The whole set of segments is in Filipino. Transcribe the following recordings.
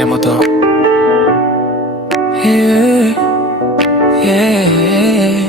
pamilya mo to. Yeah, yeah.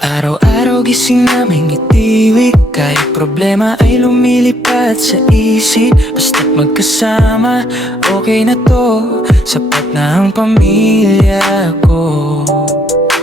Araw-araw gising namin ngitiwi, kahit problema ay lumilipad sa isip. Basta't magkasama, okay na to, sapat na ang pamilya ko.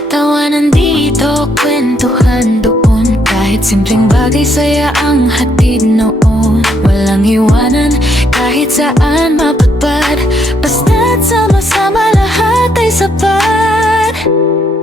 Tawanan dito, kwentuhan doon, kahit simpleng bagay saya ang hatid noon. Walang iwanan, kahit saan mapagpad, basta't sama-sama lahat ay sapat.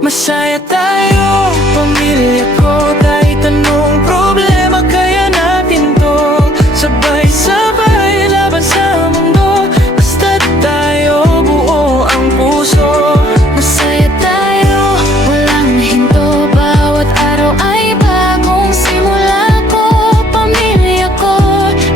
Masaya tayo, pamilya ko, kahit anong problema kaya natin to. Sabay-sabay laban sa mundo, basta't tayo buo ang puso. Masaya tayo, walang hinto, bawat araw ay bagong simula ko. Pamilya ko,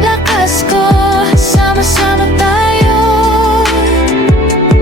lakas ko, sama-sama tayo,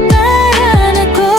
tara na go.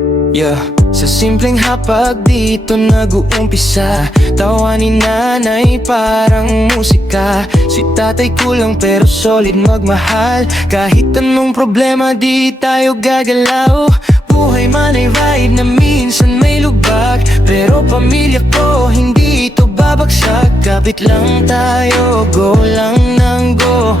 Yeah, sa simpleng hapag dito nag-uumpisa. Tawa ni nanay parang musika. Si tatay kulang pero solid magmahal. Kahit anong problema di tayo gagalaw. Buhay man ay ride na minsan may lubak, pero pamilya ko hindi ito babagsak. Kapit lang tayo, go lang ng go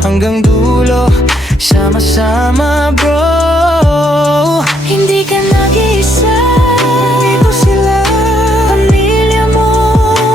hanggang dulo, sama-sama bro. Hindi ka nag-iisa, Ito sila, pamilya mo,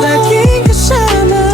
laging kasama,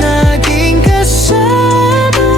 laging kasama.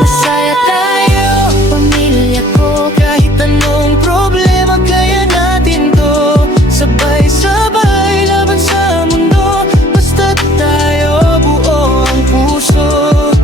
masaya tayo, pamilya ko. Kahit anong problema kaya natin to. Sabay-sabay laban sa mundo, basta't tayo buo ang puso.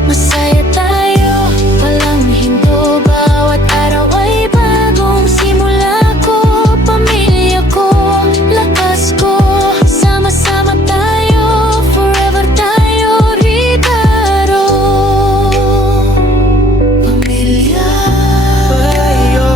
Masaya tayo, walang hinto, bawat araw ay bagong simula ko. Pamilya ko, lakas ko, sama-sama tayo, forever tayo Ricardo. Pamilya, Tayo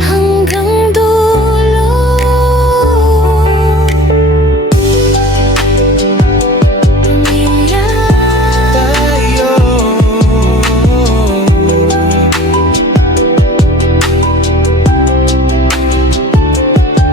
hanggang dulo. Pamilya, tayo.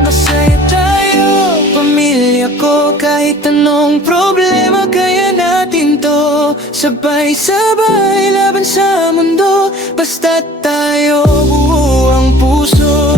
Masaya tayo, pamilya ko, kahit anong problema kaya natin to. Sabay-sabay laban sa mundo, basta't tayo buo ang puso.